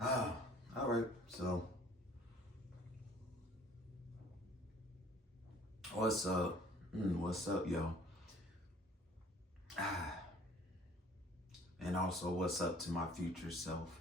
Ah, all right. So, what's up? What's up, y'all? Ah, and also, what's up to my future self?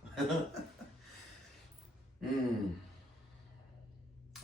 mm,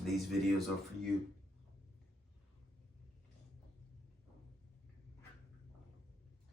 these videos are for you.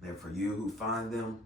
They're for you who find them,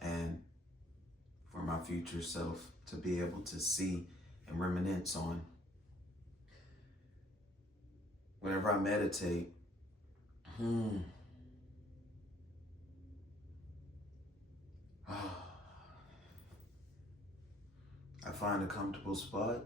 and for my future self to be able to see and reminisce on. Whenever I meditate, hmm, I find a comfortable spot.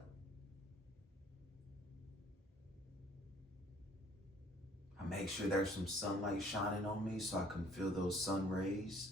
I make sure there's some sunlight shining on me so I can feel those sun rays.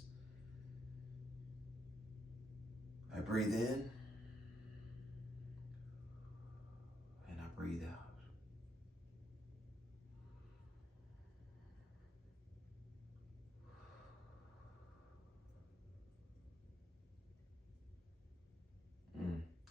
I breathe in and I breathe out.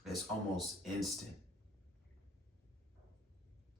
It's almost instant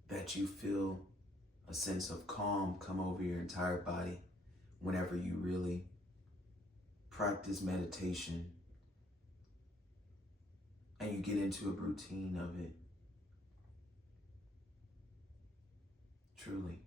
that you feel a sense of calm come over your entire body whenever you really practice meditation and you get into a routine of it. Truly.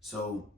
So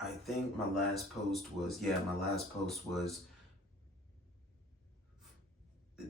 I think my last post was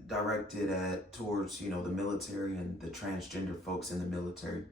directed at towards, the military and the transgender folks in the military.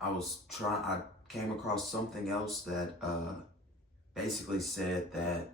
I came across something else that basically said that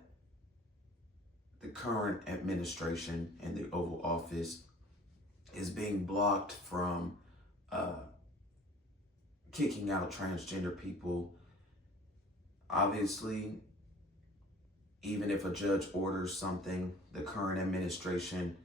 the current administration in the Oval Office is being blocked from kicking out transgender people. Obviously, even if a judge orders something, the current administration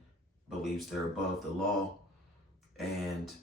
believes they're above the law and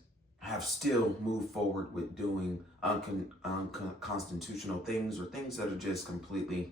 have still moved forward with doing unconstitutional things or things that are just completely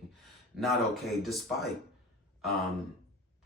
not okay, despite a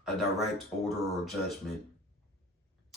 direct order or judgment.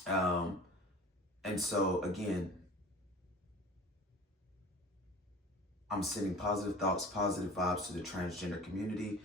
And so, again, I'm sending positive thoughts, positive vibes to the transgender community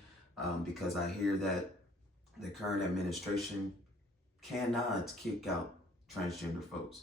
because I hear that the current administration cannot kick out transgender folks,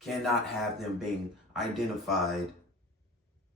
cannot have them being identified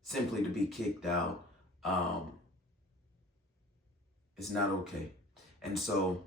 simply to be kicked out. It's not okay. And so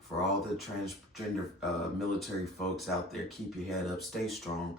for all the transgender military folks out there, keep your head up, stay strong,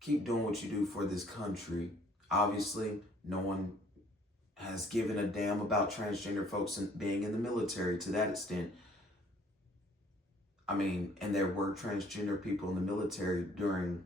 keep doing what you do for this country. Obviously, no one has given a damn about transgender folks being in the military to that extent. I mean, and there were transgender people in the military during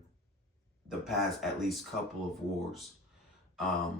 the past at least couple of wars. I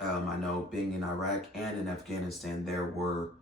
know being in Iraq and in Afghanistan, there were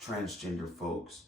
transgender folks.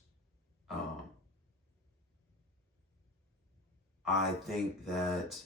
I think that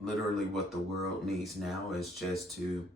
literally what the world needs now is just to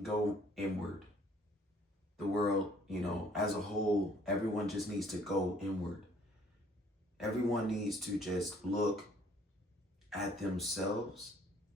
go inward. The world, as a whole, everyone just needs to go inward. Everyone needs to just look at themselves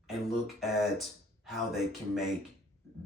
and look at how they can make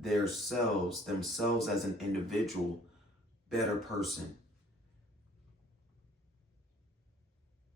themselves as an individual better person.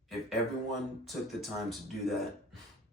If everyone took the time to do that,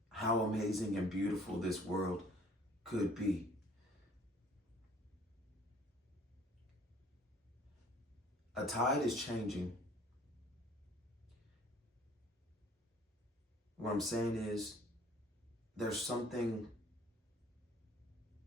how amazing and beautiful this world could be. A tide is changing. What I'm saying is there's something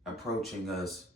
approaching us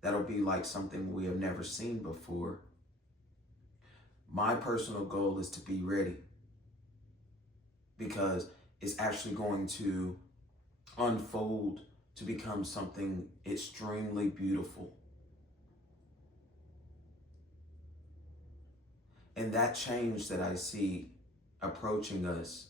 that'll be like something we have never seen before. My personal goal is to be ready because it's actually going to unfold to become something extremely beautiful. And that change that I see approaching us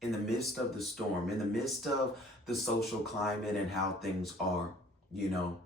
in the midst of the storm, in the midst of the social climate and how things are, you know,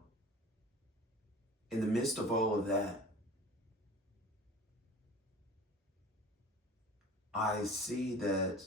in the midst of all of that, I see that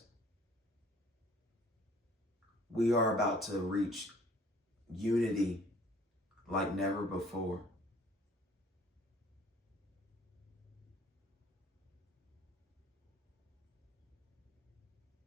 we are about to reach unity like never before.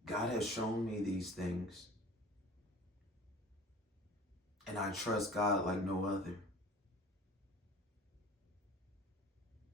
God has shown me these things, and I trust God like no other.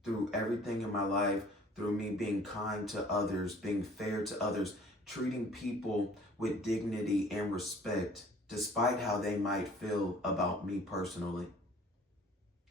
Through everything in my life, through me being kind to others, being fair to others, treating people with dignity and respect, despite how they might feel about me personally.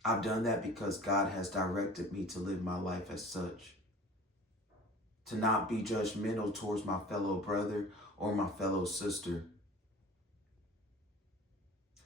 I've done that because God has directed me to live my life as such. To not be judgmental towards my fellow brother or my fellow sister.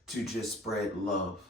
To just spread love.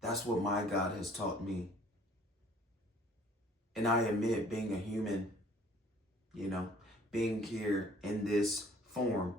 That's what my God has taught me. And I admit, being a human, you know, being here in this form,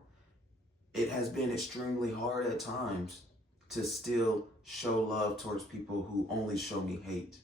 it has been extremely hard at times to still show love towards people who only show me hate.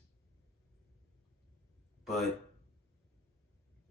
But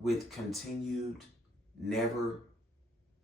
with continued, never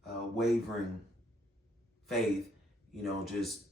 wavering faith, you know, just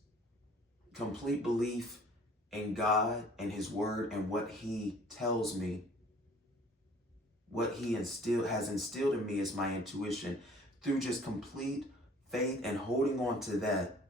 complete belief in God and His Word and what He tells me, what He has instilled in me as my intuition, through just complete faith and holding on to that,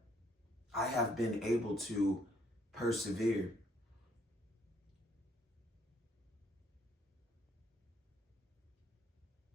I have been able to persevere.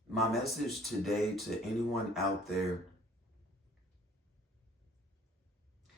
My message today to anyone out there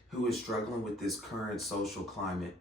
who is struggling with this current social climate,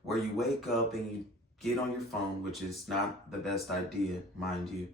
where you wake up and you get on your phone, which is not the best idea, mind you.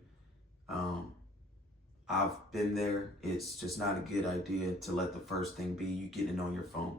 I've been there. It's just not a good idea to let the first thing be you getting on your phone.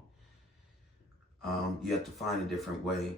You have to find a different way.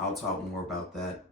I'll talk more about that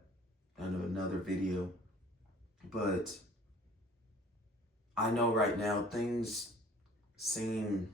in another video. But I know right now things seem,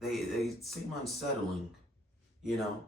they seem unsettling, you know.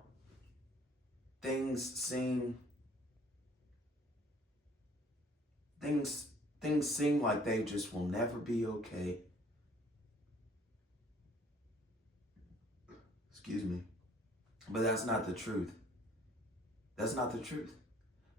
Things seem like they just will never be okay. Excuse me. But that's not the truth. That's not the truth.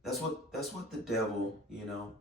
That's what the devil, you know,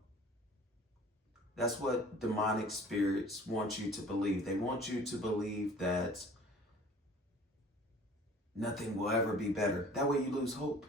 that's what demonic spirits want you to believe. They want you to believe that nothing will ever be better. That way you lose hope.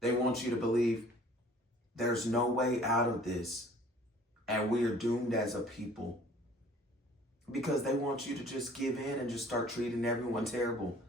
They want you to believe there's no way out of this and we are doomed as a people, because they want you to just give in and just start treating everyone terrible.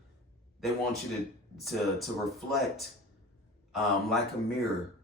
They want you to reflect like a mirror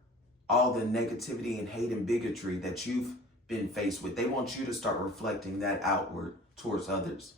all the negativity and hate and bigotry that you've been faced with. They want you to start reflecting that outward towards others.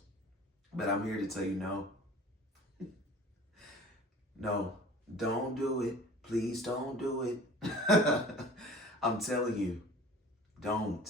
But I'm here to tell you no. No, don't do it. Please don't do it. I'm telling you, don't.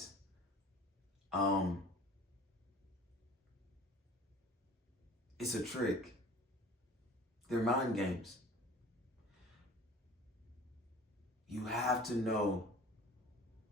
It's a trick. They're mind games. You have to know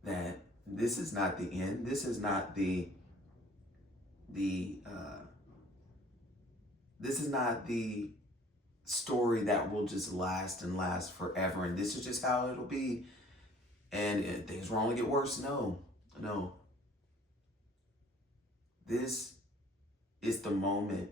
that this is not the end. This is not this is not the story that will just last and last forever. And this is just how it'll be. And things will only get worse. No. This is the moment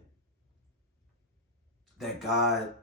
that God,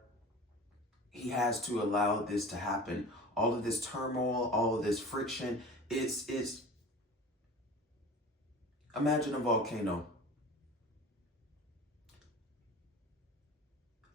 He has to allow this to happen. All of this turmoil, all of this friction, it's imagine a volcano.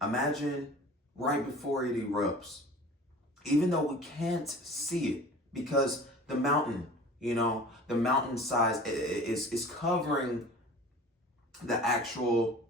Imagine right before it erupts, even though we can't see it because the mountain, you know, the mountain size is covering the actual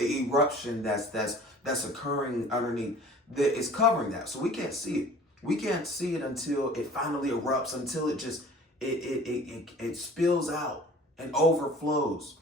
eruption that's that's occurring underneath that is covering that. So we can't see it. We can't see it until it finally erupts, until it just it spills out and overflows.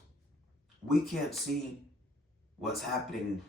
We can't see what's happening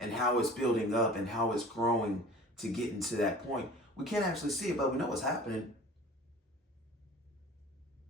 and how it's building up and how it's growing to get into that point. We can't actually see it, but we know what's happening.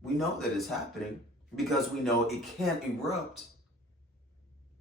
We know that it's happening because we know it can't erupt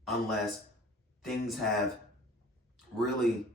unless things have really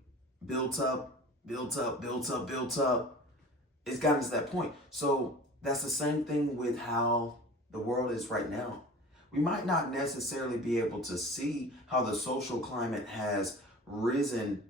built up. It's gotten to that point. So that's the same thing with how the world is right now. We might not necessarily be able to see how the social climate has risen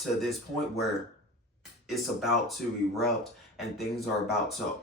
to this point where it's about to erupt and things are about to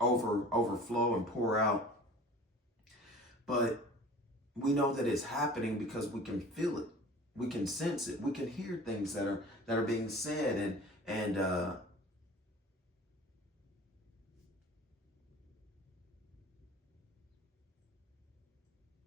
overflow and pour out. But we know that it's happening because we can feel it. We can sense it. We can hear things that are being said and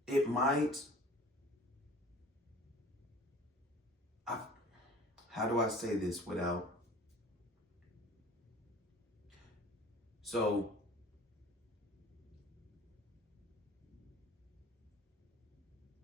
it might, how do I say this without, so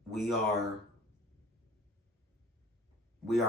we are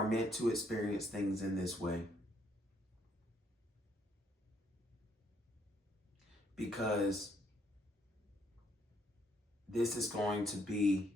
meant to experience things in this way because this is going to be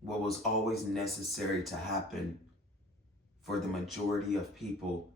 what was always necessary to happen for the majority of people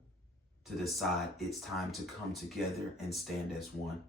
to decide it's time to come together and stand as one.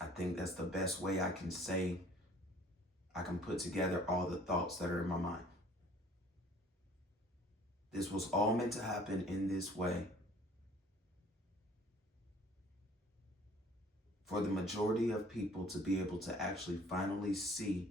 I think that's the best way I can say, I can put together all the thoughts that are in my mind. This was all meant to happen in this way for the majority of people to be able to actually finally see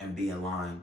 and be aligned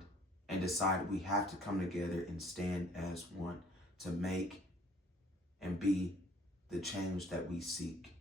and decide we have to come together and stand as one to make and be the change that we seek.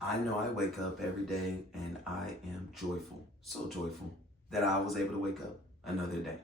I know I wake up every day and I am joyful, so joyful that I was able to wake up another day.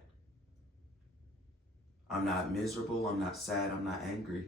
I'm not miserable, I'm not sad, I'm not angry.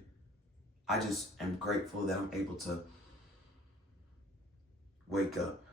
I just am grateful that I'm able to wake up,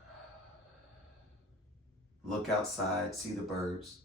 look outside, see the birds,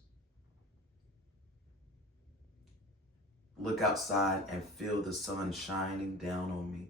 look outside and feel the sun shining down on me.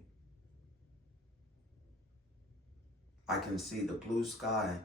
I can see the blue sky,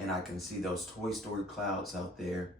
and I can see those Toy Story clouds out there.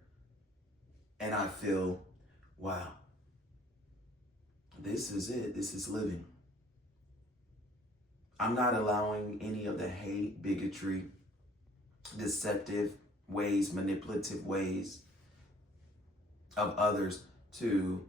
And I feel, wow, this is it. This is living. I'm not allowing any of the hate, bigotry, deceptive ways, manipulative ways of others to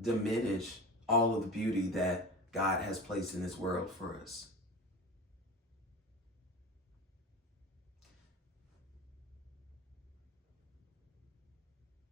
diminish all of the beauty that God has placed in this world for us.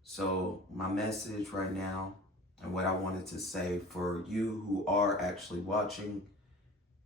So my message right now and what I wanted to say for you who are actually watching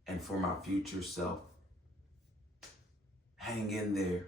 and for my future self, hang in there.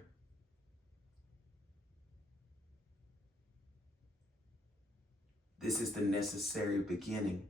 This is the necessary beginning.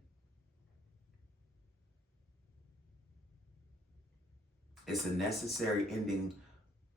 It's a necessary ending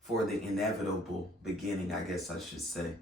for the inevitable beginning, I guess I should say.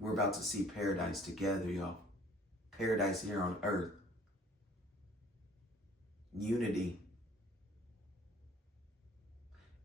We're about to see paradise together, y'all. Paradise here on earth. Unity.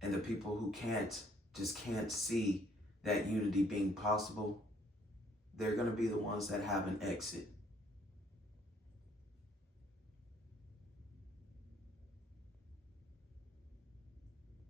And the people who can't see that unity being possible, they're going to be the ones that have an exit.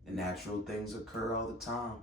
And natural things occur all the time.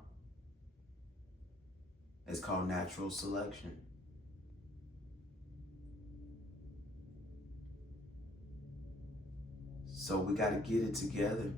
It's called natural selection. So we got to get it together.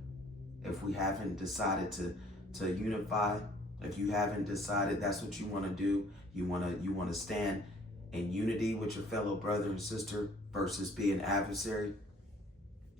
If we haven't decided to unify, if you haven't decided that's what you want to do, you want to stand in unity with your fellow brother and sister versus being adversary.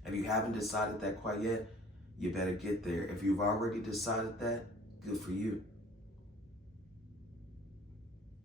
If you haven't decided that quite yet, you better get there. If you've already decided that, good for you.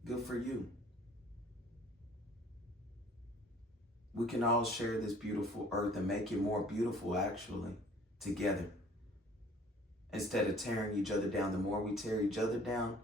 Good for you. We can all share this beautiful earth and make it more beautiful, actually, together. Instead of tearing each other down, the more we tear each other down,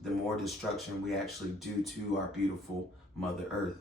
the more destruction we actually do to our beautiful Mother Earth.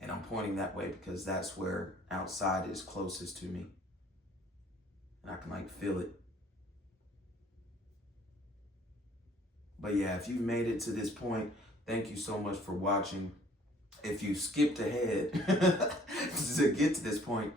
And I'm pointing that way because that's where outside is closest to me. And I can feel it. But yeah, if you've made it to this point, thank you so much for watching. If you skipped ahead to get to this point,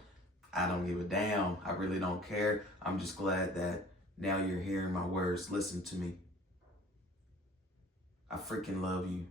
I don't give a damn. I really don't care. I'm just glad that now you're hearing my words. Listen to me. I freaking love you.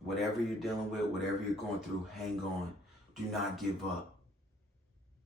Whatever you're dealing with, whatever you're going through, hang on. Do not give up.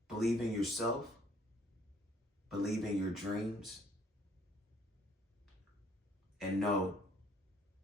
Believe in yourself. Believe in your dreams. And know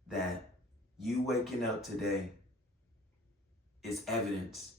that you waking up today is evidence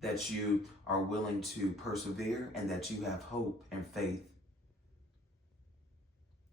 that you are willing to persevere and that you have hope and faith.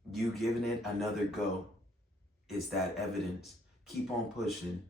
You giving it another go is that evidence. Keep on pushing,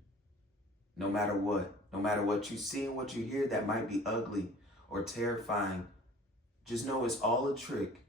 no matter what. No matter what you see and what you hear that might be ugly or terrifying, just know it's all a trick.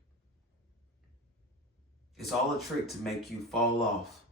It's all a trick to make you fall off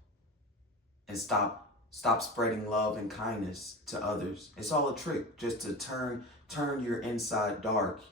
and stop spreading love and kindness to others. It's all a trick just to turn your inside dark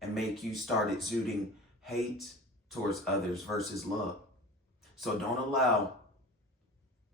and make you start exuding hate towards others versus love. So don't allow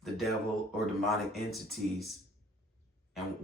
the devil or demonic entities, and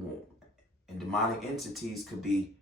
demonic entities could be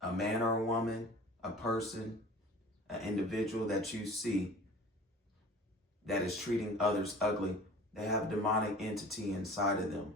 a man or a woman, a person, an individual that you see that is treating others ugly. They have a demonic entity inside of them.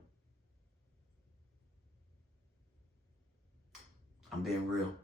I'm being real.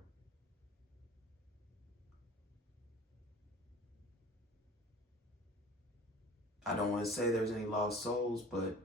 I don't want to say there's any lost souls, but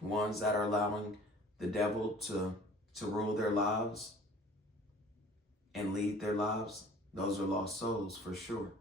ones that are allowing the devil to rule their lives and lead their lives, those are lost souls for sure.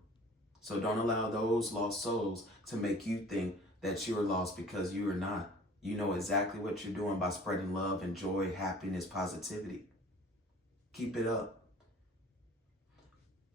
So don't allow those lost souls to make you think that you are lost, because you are not. You know exactly what you're doing by spreading love and joy, happiness, positivity. Keep it up.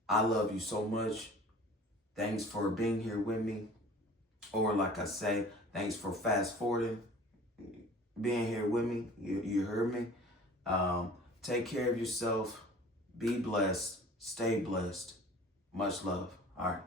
I love you so much. Thanks for being here with me. Or like I say, thanks for fast forwarding, being here with me. You heard me. Take care of yourself. Be blessed. Stay blessed. Much love. All right.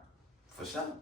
For sure.